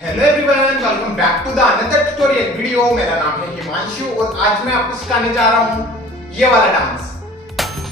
Hello everyone, welcome back to the another tutorial video. मेरा नाम है हिमांशु और आज मैं आपको सिखाने जा रहा हूँ ये वाला डांस।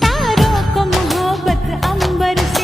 तारों को मोहब्बत अंबर से,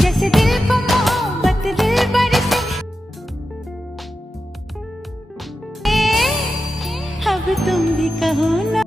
जैसे दिल को मोहब्बत दिलबर से। अब तुम भी कहो ना।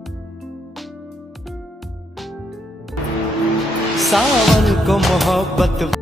सावन को मोहब्बत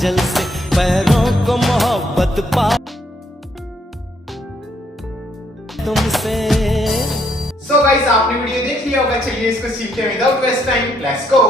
जल से, पैरों को मोहब्बत पा तुमसे। सो गाइस, आपने वीडियो देख लिया होगा। चलिए इसको सीखते हैं without waste time, let's go.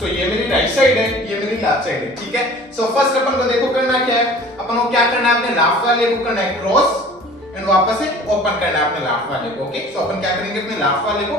So ये मेरी राइट साइड है, ये मेरी लेफ्ट साइड है, ठीक है। सो फर्स्ट अपन को देखो करना क्या है। अपन को क्या करना है, अपने लेफ्ट वाले को करना है क्रॉस एंड वापस से ओपन करना है अपने लेफ्ट वाले को। ओके, सो अपन क्या करेंगे, अपने लेफ्ट वाले को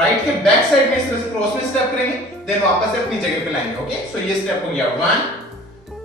राइट के बैक साइड में इस तरह से क्रॉस में स्टेप करेंगे, देन वापस से अपनी जगह पे लाएंगे। ओके, सो ये स्टेप हो गया 1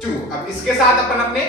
2। अब इसके साथ अपन अपने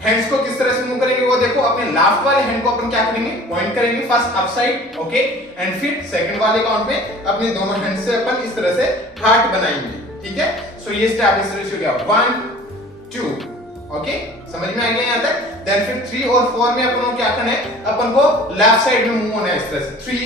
हैंड्स को किस तरह से मूव करेंगे वो देखो। अपने लेफ्ट वाले हैंड को अपन क्या करेंगे, पॉइंट करेंगे first up side, okay, and फिर सेकंड वाले काउंट में अपने दोनों हैंड से अपन इस तरह से हार्ट बनाएंगे, ठीक है। सो ये स्टेप इस तरह से हो गया 1 2, ओके, समझ में आ गया यहाँ तक। देन फिर 3 और 4 में अपन को क्या करना है, अपन को लेफ्ट साइड में मूव होना है इस तरह से 3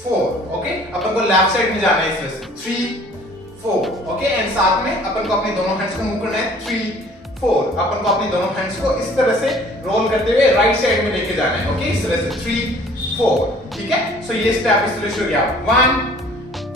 4, ओके, अपन को लेफ्ट साइड में जाना है इस तरह से 3 4, ओके, एंड साथ में अपन को अपने दोनों हैंड्स को मूव करना है 3 4। अपन को अपने दोनों हैंड्स को इस तरह से रोल करते हुए राइट साइड में लेके जाना है, ओके, इस तरह से 3 4, ठीक है। सो ये स्टेप इस तरह से हो गया 1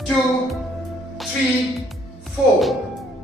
2 3 4,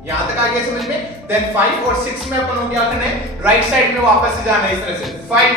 यहां तक आ गया समझ में। देन 5 और 6 में अपन को क्या करना है, राइट साइड में वापस से जाना है इस तरह से 5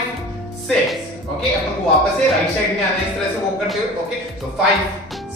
6, ओके, अपन को वापस से राइट साइड में आना है इस तरह से वॉक करते हुए, ओके। सो 5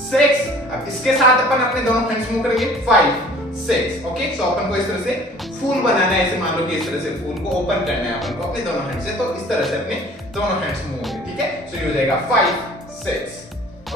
6। अब इसके साथ अपन अपने दोनों हैंड्स मूव करेंगे 5 6, ओके। सो अपन को इस तरह से फूल बनाना है, ऐसे मान लो कि इस तरह से फूल को ओपन करना है अपन को अपने दोनों हैंड से, तो इस तरह से अपने दोनों हैंड्स मूव होंगे, ठीक है। सो ये हो जाएगा 5 6,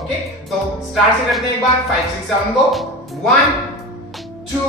ओके। तो स्टार्ट से करते हैं एक बार 5 6 7 को 1 2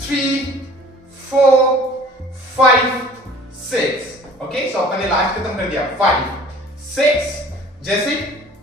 3 4 5 6, ओके। सो अपन ने लास्ट खत्म कर दिया 5 6। जैसे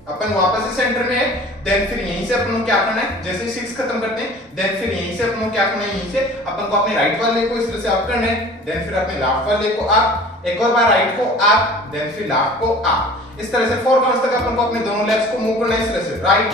अपन वापस से सेंटर में है, देन फिर यहीं से अपन को क्या करना है, जैसे 6 खत्म करते हैं, देन फिर यहीं से अपन को क्या करना है, यहीं से अपन को अपने राइट वाले को इस तरह से अप करना है, देन फिर अपने लेफ्ट वाले को अप, एक और बार राइट को अप, देन फिर लेफ्ट को अप। इस तरह से 4 काउंट्स तक अपन को अपने दोनों लेग्स को मूव करना है इस तरह से राइट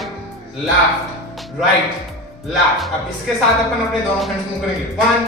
लेफ्ट। अब इसके साथ अपन अपने दोनों हैंड्स मूव करेंगे 1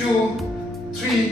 2 3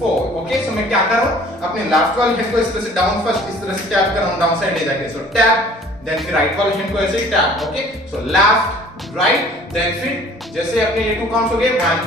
4, ओके। सो मैं क्या कर रहा हूं, अपने लेफ्ट वाले हैंड को इस तरह से डाउन फर्स्ट इस तरह से टैप कर रहा हूं, डाउन साइड ले जाके। सो टैप, देन फिर राइट वाले हैंड को ऐसे tap, okay. So left right, then फिर जैसे अपने ये 2 काउंट्स हो गए 1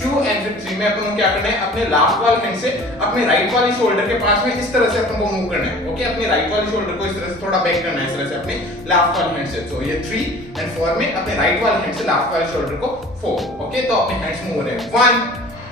2 एंड फिर 3 में अपन को क्या करना है, अपने लेफ्ट वाले हैंड से अपने राइट वाले शोल्डर के पास में इस तरह से अपन को मूव करना है, ओके। अपने राइट वाले शोल्डर को इस तरह से थोड़ा बैक करना है इस तरह से अपने लेफ्ट वाले हैंड से। सो ये 3 एंड 4 में अपने राइट वाले हैंड से लेफ्ट वाले शोल्डर को 4, ओके। तो अपने हैंड्स मूव हो रहे हैं 1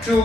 2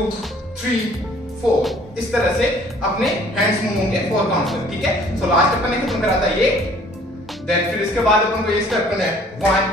3 4, इस तरह से अपने हैंड्स मूव होंगे 4 काउंट्स में, ठीक है। सो लास्ट अपन ने खत्म करा था ये, देन फिर इसके बाद अपन को ये स्टेप करना है 1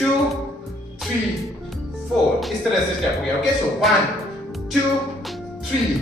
2 3 4, इस तरह से स्टेप हो गया, ओके। सो 1 2 3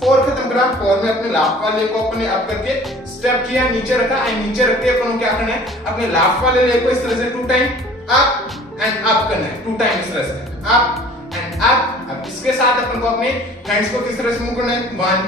4 खत्म करा। 4 में अपने लेफ्ट वाले को अपने अप करके स्टेप किया, नीचे रखा एंड नीचे रख के अपन को क्या करना है, अपने लेफ्ट वाले लेग को इस तरह से 2 टाइम अप एंड अप करना है, 2 टाइम इस तरह से अप एंड अप। अब इसके साथ अपन को अपने हैंड्स को किस तरह से मूव करना है 1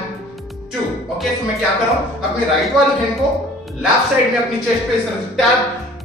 2, ओके। सो मैं क्या कर रहा हूं, अपने राइट वाले हैंड को लेफ्ट साइड में अपनी चेस्ट पे इस तरह से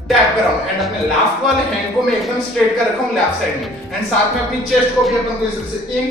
टैप कर रहा हूं एंड अपने लेफ्ट वाले हैंड को मैं एकदम स्ट्रेट कर रखा हूं लेफ्ट साइड में, एंड साथ में अपनी चेस्ट को भी अपन को इस तरह से इन,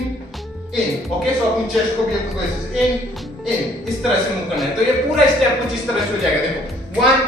ओके। सो अपनी चेस्ट को भी अपन को इस तरह से इन इस तरह से मूव करना है। तो ये पूरा स्टेप कुछ इस तरह से हो जाएगा, देखो 1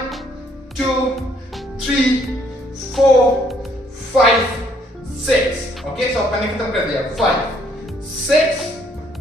2 3 4 5 6, ओके। सो अपन ने खत्म कर दिया 5 6।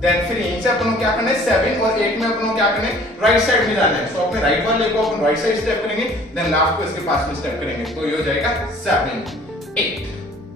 देन फिर यहीं से अपन को क्या करना है 7 और 8 में अपन को क्या करना है, राइट साइड में जाना है। सो अपने राइट वाले को अपन राइट साइड स्टेप करेंगे, देन लेफ्ट को इसके पास में स्टेप करेंगे, तो ये हो जाएगा 7 8,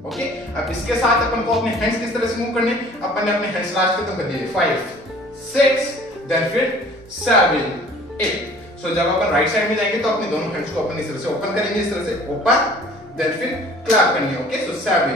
ओके। अब इसके साथ अपन को अपने हैंड्स किस तरह से मूव करने, अपन ने अपने हैंड्स लास्ट खत्म कर दिए 5 6, देन फिर 7 8। सो जब अपन राइट साइड में जाएंगे तो अपने दोनों हैंड्स को अपन इस तरह से ओपन करेंगे, इस तरह से ओपन, देन फिर क्लैप करनी है, ओके। सो 7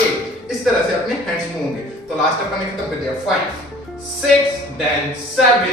8, इस तरह से अपने हैंड्स मूव होंगे। तो लास्ट अपन ने खत्म कर दिया 5 6 देन 7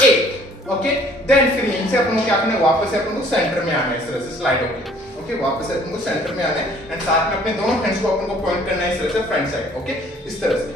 8, ओके। देन फिर यहीं से अपन को क्या करना है, वापस से अपन को सेंटर में आना है इस तरह से स्लाइड होके, ओके, वापस से अपन को सेंटर में आना है एंड साथ में अपने दोनों हैंड्स को अपन को पॉइंट करना है इस तरह से फ्रंट साइड, ओके, इस तरह से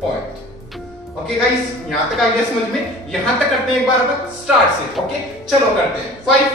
पॉइंट। ओके गाइस, यहां तक आ गया समझ में? यहां तक करते हैं एक बार अपन स्टार्ट से, ओके, चलो करते हैं। 5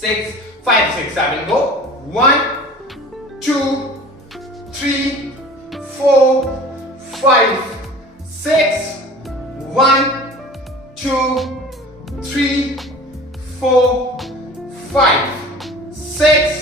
6 5 6 7 गो। 1 2 3 4 5 6 1 2 3 4 5 6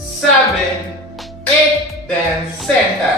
7 8 then center।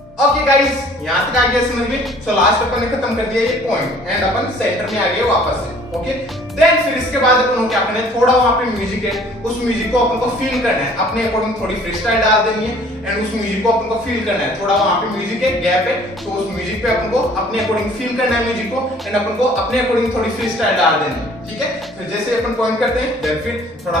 ओके गाइस, यहां तक आ गया समझ में? सो लास्ट अपन ने खत्म कर दिया ये पॉइंट एंड अपन सेंटर में आ गए वापस से, ओके। देन फिर इसके बाद अपन को क्या करना है, थोड़ा वहां पे म्यूजिक है, उस म्यूजिक को अपन को फील करना है, अपने अकॉर्डिंग थोड़ी फ्री स्टाइल डाल देनी है एंड उस म्यूजिक को अपन को फील करना है। थोड़ा वहां पे म्यूजिक है, गैप है, तो उस म्यूजिक पे अपन को अपने अकॉर्डिंग फील करना है म्यूजिक को एंड अपन को अपने अकॉर्डिंग थोड़ी फ्री स्टाइल डाल देनी है, ठीक है। फिर जैसे अपन पॉइंट करते हैं देन फिर थोड़ा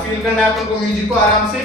फील करना है अपन को म्यूजिक को आराम से,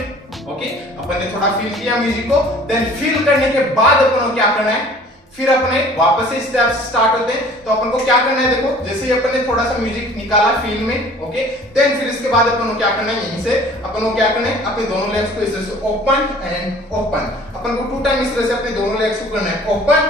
ओके। अपन ने थोड़ा फील किया म्यूजिक को, देन फील करने के बाद अपन को क्या करना है, फिर अपने वापस से स्टेप्स स्टार्ट होते हैं। तो अपन को क्या करना है, देखो जैसे ही अपन ने थोड़ा सा म्यूजिक निकाला फील में, ओके, देन फिर इसके बाद अपन को क्या करना है, यहीं से अपन को क्या करना है, अपने दोनों लेग्स को इस तरह से ओपन एंड ओपन, अपन को 2 टाइम इस तरह से अपने दोनों लेग्स को करना है, ओपन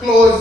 क्लोज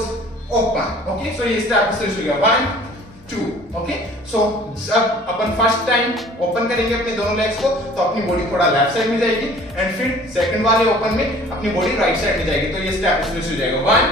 ओपन, ओके। सो ये स्टेप इस तरह से हो गया 1 2, ओके। सो जब अपन फर्स्ट टाइम ओपन करेंगे अपने दोनों लेग्स को तो अपनी बॉडी थोड़ा लेफ्ट साइड में जाएगी एंड फिर सेकंड वाले ओपन में अपनी बॉडी राइट साइड में जाएगी। तो ये स्टेप इस तरह से हो जाएगा 1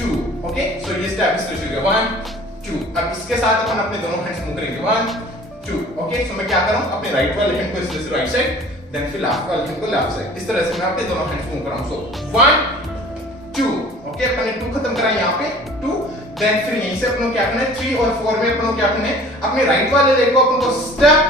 2, ओके। सो ये स्टेप इस तरह से हो गया 1 2। अब इसके साथ अपन अपने दोनों हैंड्स मूव करेंगे 1 2, ओके। सो मैं क्या कर रहा हूं, अपने राइट वाले हैंड को इस तरह से राइट साइड, देन फिर लेफ्ट वाले हैंड को लेफ्ट साइड, इस तरह से मैं अपने दोनों हैंड्स मूव कर रहा हूं। सो 1 2, ओके। अपन ने 2 खत्म करा यहां पे 2, देन फिर यहीं से अपन को क्या करना है 3 और 4 में अपन को क्या करना है, अपने राइट वाले लेग को अपन को स्टेप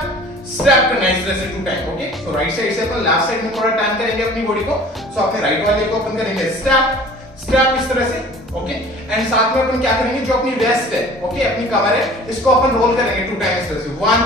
करना है इस तरह से 2 टाइम, ओके। सो राइट साइड से अपन लेफ्ट साइड में थोड़ा टर्न करेंगे अपनी बॉडी को। सो अपने राइट वाले को अपन करेंगे स्टेप इस तरह से, ओके। एंड साथ में अपन क्या करेंगे, जो अपनी वेस्ट है, ओके, अपनी कमर है, इसको अपन रोल करेंगे 2 टाइम इस तरह से 1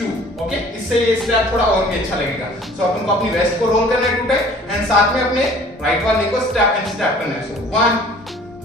2, ओके। इससे ये स्टेप थोड़ा और भी अच्छा लगेगा। सो अपन को अपनी वेस्ट को रोल करना है 2 टाइम एंड साथ में अपने राइट वाले को स्टेप करना है। सो 1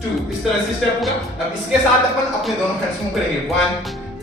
2, इस तरह से स्टेप होगा। अब इसके साथ अपन अपने दोनों हैंड्स मूव करेंगे 1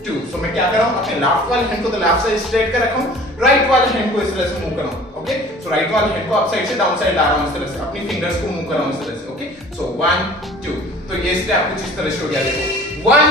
2। सो मैं क्या कर रहा हूं, अपने लेफ्ट वाले हैंड को तो लेफ्ट साइड स्ट्रेट कर रखा हूं, राइट वाले हैंड को इस तरह से मूव कर रहा हूं, ओके। सो राइट वाले हैंड को अप साइड से डाउन साइड ला रहा हूं इस तरह से, अपनी फिंगर्स को मूव कर रहा हूं इस तरह से, ओके। सो 1 2, तो ये स्टेप कुछ इस तरह से हो गया, देखो 1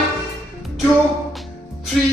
2 3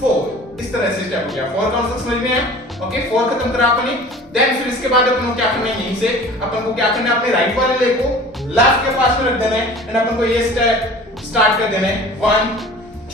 4, इस तरह से स्टेप हो गया। 4 काउंट तक समझ में आया, ओके। 4 खत्म करा अपने, देन फिर इसके बाद अपन को क्या करना है, यहीं से अपन को क्या करना है, अपने राइट वाले लेग को लेफ्ट के पास में रख देना है एंड अपन को ये स्टेप स्टार्ट कर देना है 1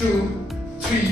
2 3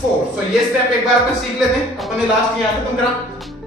4। सो ये स्टेप एक बार अपन सीख लेते हैं। अपन ने लास्ट यहां खत्म करा,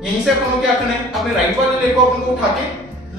यहीं से अपन को क्या करना है, अपने राइट वाले लेग को अपन को उठा के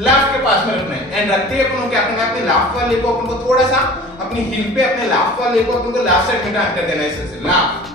लेफ्ट के पास में रखना है एंड रखते ही अपन को क्या करना है, अपने लेफ्ट वाले लेग को अपन को थोड़ा सा अपनी हील पे अपने लेफ्ट वाले लेग को अपन को लेफ्ट साइड में टर्न कर देना है इस तरह से लेफ्ट,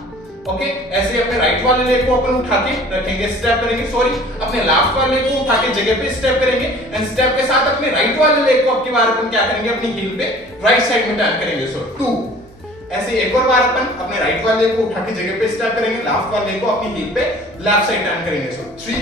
ओके। ऐसे अपने राइट वाले लेग को अपन उठा के रखेंगे, स्टेप करेंगे, सॉरी अपने लेफ्ट वाले लेग को उठा के जगह पे स्टेप करेंगे एंड स्टेप के साथ अपने राइट वाले लेग को अब की बार अपन क्या करेंगे, अपनी हील पे राइट साइड में टर्न करेंगे। सो 2, ऐसे एक और बार अपन अपने राइट वाले लेग को उठा के जगह पे स्टेप करेंगे, लेफ्ट वाले लेग को अपनी हील पे लेफ्ट साइड टर्न करेंगे। सो 3,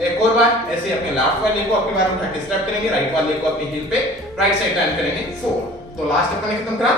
एक और बार ऐसे अपने लेफ्ट वाले लेग को अपनी बार उठा के स्टेप करेंगे, राइट वाले लेग को अपनी हील पे राइट साइड टर्न करेंगे 4। तो लास्ट अपन ने खत्म करा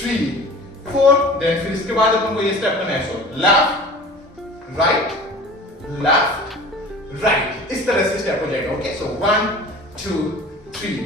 3 4, देन फिर इसके बाद अपन को ये स्टेप करना है। सो लेफ्ट राइट इस तरह से स्टेप हो जाएगा, ओके। सो 1 2 3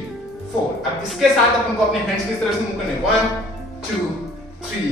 4। अब इसके साथ अपन को अपने हैंड्स किस तरह से मूव करने हैं 1 2 3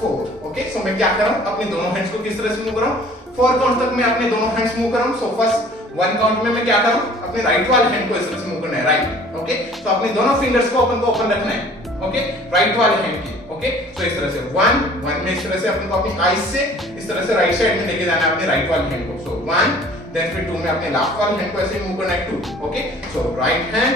4, ओके। सो मैं क्या कर रहा हूं, अपने दोनों हैंड्स को किस तरह से मूव कर रहा हूं, 4 काउंट तक मैं अपने दोनों हैंड्स मूव कर रहा हूं। सो फर्स्ट 1 काउंट में मैं क्या कर रहा हूं, अपने राइट वाले हैंड को इस तरह से मूव करना है राइट, ओके। सो अपने दोनों फिंगर्स को अपन को ओपन रखना है, ओके, राइट वाले हैंड की, ओके। सो इस तरह से 1 में इस तरह से अपन को अपनी आईज से इस तरह से राइट साइड में लेके जाना है अपने राइट वाले हैंड को। सो 1, देन फिर 2 में अपने लेफ्ट वाले हैंड को ऐसे मूव करना है 2, ओके। सो राइट हैंड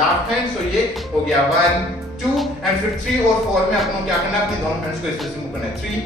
लेफ्ट हैंड, सो ये हो गया 1 2 एंड फिर 3 और 4 में अपन को क्या करना है, अपने दोनों हैंड्स को इस तरह से मूव करना है 3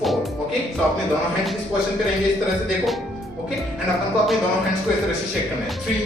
4, ओके। सो अपने दोनों हैंड्स इस पोजीशन पे रहेंगे इस तरह से, देखो, ओके। एंड अपन को अपने दोनों हैंड्स को इस तरह से शेक करना है 3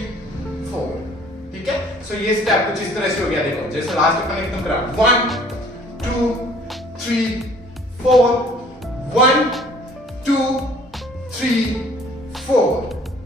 4, ठीक है। सो ये स्टेप कुछ इस तरह से हो गया, देखो जैसे लास्ट अपन ने एकदम करा 1 2 3 4 1 2 3 4,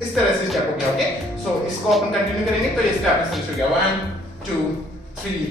इस तरह से स्टेप हो गया, ओके। सो इसको अपन कंटिन्यू करेंगे तो ये स्टेप इस तरह से हो गया 1 2 3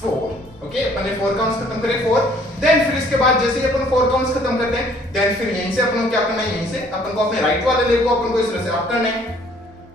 4, ओके। अपन ने 4 काउंट्स खत्म करे 4 देन फिर इसके बाद जैसे ही अपन 4 काउंट्स खत्म करते हैं, देन फिर यहीं से अपन को क्या करना है, यहीं से अपन को अपने राइट वाले लेग को अपन को इस तरह से अप करना है,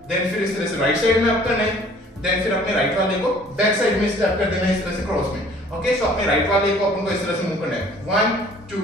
देन फिर इस तरह से राइट साइड में अप करना है, देन फिर अपने राइट वाले को बैक साइड में स्टेप कर देना है इस तरह से क्रॉस में। ओके, सो अपने राइट वाले को अपन को इस तरह से मूव करना है 1 2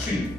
3।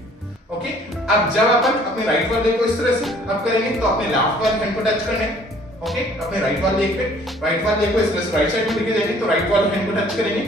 ओके, अब जब अपन अपने राइट वाले को इस तरह से अप करेंगे तो अपने लेफ्ट वाले हैंड को टच करना है। ओके, अपने राइट वाले लेग पे राइट वाले लेग को इस तरह से राइट साइड में लेके जाएंगे तो राइट वाले हैंड को टच करेंगे।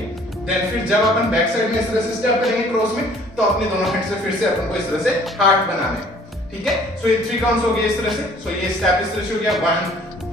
देन फिर जब अपन बैक साइड में इस तरह से स्टेप करेंगे क्रॉस में तो अपने दोनों हैंड से फिर से अपन को इस तरह से हार्ट बनाना है। ठीक है, सो ये 3 काउंट्स हो गए इस तरह से। सो ये स्टेप इस तरह से हो गया 1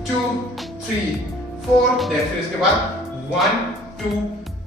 2 3 4, देन फिर इसके बाद 1 2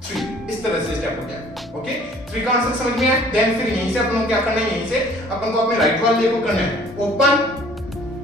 3 इस तरह से स्टेप हो गया। ओके, 3 काउंट्स तक समझ में आया। देन फिर यहीं से अपन को क्या करना है, यहीं से अपन को अपने राइट वाले लेग को करना है ओपन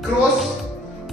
क्रॉस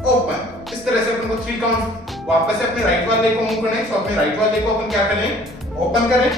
ओपन, इस तरह से अपन को 3 काउंट वापस से अपने राइट वाले लेग को मूव करना है। सो अपने राइट वाले लेग को अपन क्या करें, ओपन करें,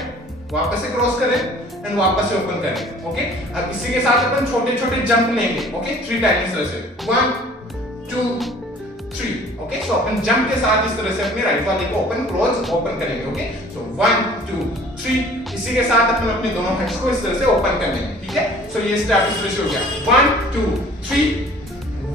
वापस से क्रॉस करें एंड वापस से ओपन करें। ओके, अब इसी के साथ अपन छोटे छोटे जंप लेंगे। ओके, 3 टाइम इस तरह से 1 2 3। ओके, सो अपन जंप के साथ इस तरह से अपने राइट वाले को ओपन क्लोज ओपन करेंगे। ओके, सो 1 2 3 इसी के साथ अपन अपने दोनों हैंड्स को इस तरह से ओपन कर लेंगे। ठीक है, सो ये स्टेप इस तरह से हो गया 1 2 3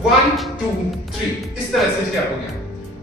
1 2 3 इस तरह से स्टेप हो गया।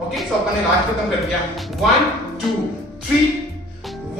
ओके, सो अपन ने लास्ट खत्म कर दिया 1 2 3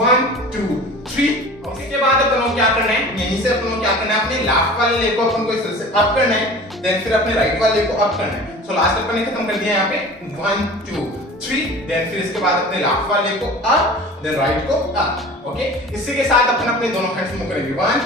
1 2 3। ओके, इसके बाद अपन को क्या करना है, यहीं से अपन को क्या करना है, अपने लेफ्ट वाले लेग को अपन को इस तरह से अप करना है, देन फिर अपने राइट वाले लेग को अप करना है। सो लास्ट अपन ने खत्म कर दिया यहाँ पे 1 2 3, देन फिर इसके बाद अपने लेफ्ट वाले लेग को अप देन राइट को अप। ओके, इसी के साथ अपन अपने दोनों हैंड्स मूव करेंगे 1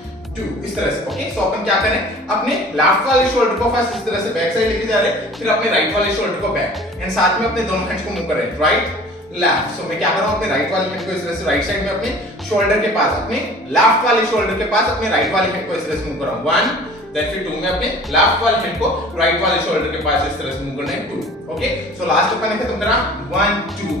2 इस तरह से। ओके, सो अपन क्या करें, अपने लेफ्ट वाले शोल्डर को फर्स्ट इस तरह से बैक साइड लेके जा रहे हैं, फिर अपने राइट वाले शोल्डर को बैक एंड साथ में अपने दोनों हैंड्स को मूव कर रहे हैं राइट लेफ्ट। सो मैं क्या कर रहा हूं, अपने राइट वाले हैंड को इस तरह से राइट साइड में अपने शोल्डर के पास, अपने लेफ्ट वाले शोल्डर के पास अपने राइट वाले हैंड को इस तरह से मूव कर रहा हूं 1, देन फिर 2 में अपने लेफ्ट वाले हैंड को राइट वाले शोल्डर के पास इस तरह से मूव करना है 2। ओके, सो लास्ट अपन ने खत्म करा 1 2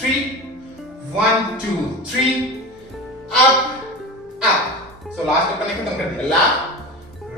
3 1 2 3 अप अप। सो लास्ट अपन ने खत्म कर दिया लेफ्ट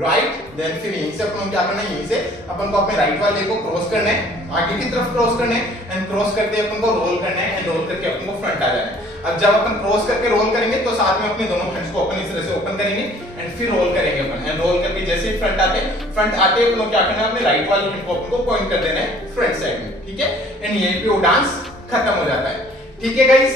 राइट, देन फिर यहीं से अपन क्या करना है, यहीं से अपन को अपने राइट वाले को क्रॉस करना है, आगे की तरफ क्रॉस करना है एंड क्रॉस करते अपन को रोल करना है एंड रोल करके अपन को फ्रंट आ जाना है। अब जब अपन क्रॉस करके रोल करेंगे तो साथ में अपने दोनों हैंड्स को अपन इस तरह से ओपन करेंगे एंड फिर रोल करेंगे अपन एंड रोल करके जैसे ही फ्रंट आते अपन को क्या करना है, अपने राइट वाले हैंड को अपन को पॉइंट कर देना है फ्रंट साइड में। ठीक है, एंड यहीं पे वो डांस खत्म हो जाता है। ठीक है गाइस,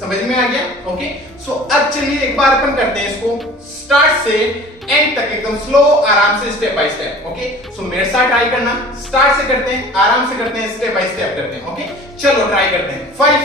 समझ में आ गया। ओके, सो अब चलिए एक बार अपन करते हैं इसको स्टार्ट से एंड तक एकदम स्लो आराम से स्टेप बाय स्टेप। ओके, सो मेरे साथ ट्राई करना, स्टार्ट से करते हैं, आराम से करते हैं, स्टेप बाय स्टेप करते हैं। ओके, चलो ट्राई करते हैं 5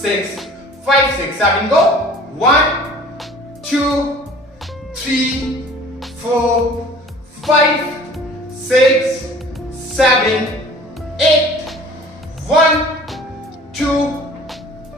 6 5 6 7 गो 1 2 3 4 5 6 7 8 1 2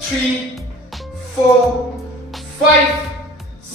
3 4 5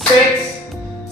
6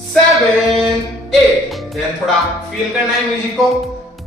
7 8। देन थोड़ा फील करना है म्यूजिक को।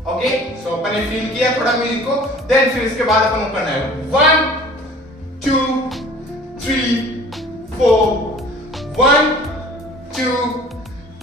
ओके, सो अपन ने फील किया थोड़ा म्यूजिक को, देन फिर इसके बाद अपन को करना है 1 2 3 4 1 2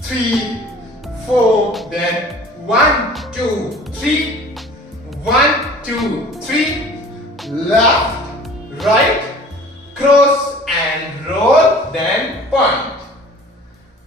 3 4, then 1 2 3 1 2 3 left right cross and roll then point.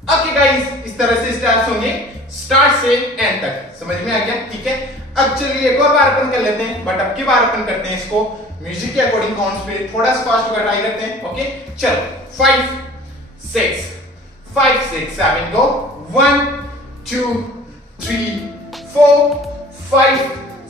Okay guys, इस तरह से स्टेप्स होंगे स्टार्ट से एंड तक। समझ में आ गया? ठीक है, अब चलिए एक और बार अपन कर लेते हैं, बट अब की बार अपन करते हैं इसको म्यूजिक के अकॉर्डिंग काउंट्स पे थोड़ा सा फास्ट होकर ट्राई करते हैं। ओके, चलो 5 6 5 6 7 गो 1 2 3 4 5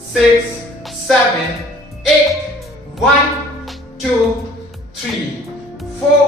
6 7 8 1 2 3 4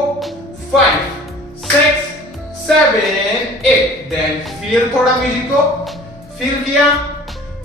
5 6 7 8। देन फील थोड़ा म्यूजिक को, फील किया,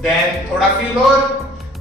देन थोड़ा फील और,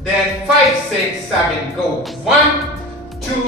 then 5 6 7 go 1 2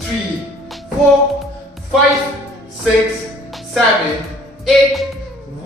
3 4 5 6 7 8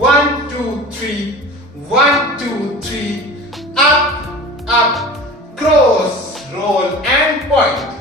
1 2 3 1 2 3 up up cross roll and point.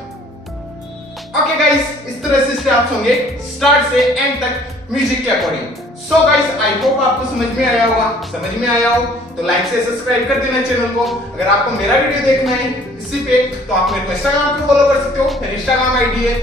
Okay guys, इस तरह से स्टेप्स होंगे स्टार्ट से एंड तक म्यूजिक के according. So guys, I hope आपको समझ में आया होगा। समझ में आया हो तो लाइक से सब्सक्राइब कर देना चैनल को। अगर आपको मेरा वीडियो देखना है इसी पे तो आप मेरे को इंस्टाग्राम पे फॉलो कर सकते हो। मेरी इंस्टाग्राम आईडी है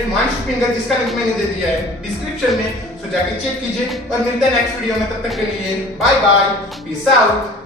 @himanshu pingar, जिसका लिंक मैंने दे दिया है डिस्क्रिप्शन में। सो तो जाके चेक कीजिए और मिलते हैं नेक्स्ट वीडियो में, तब तक के लिए बाय बाय, पीस आउट।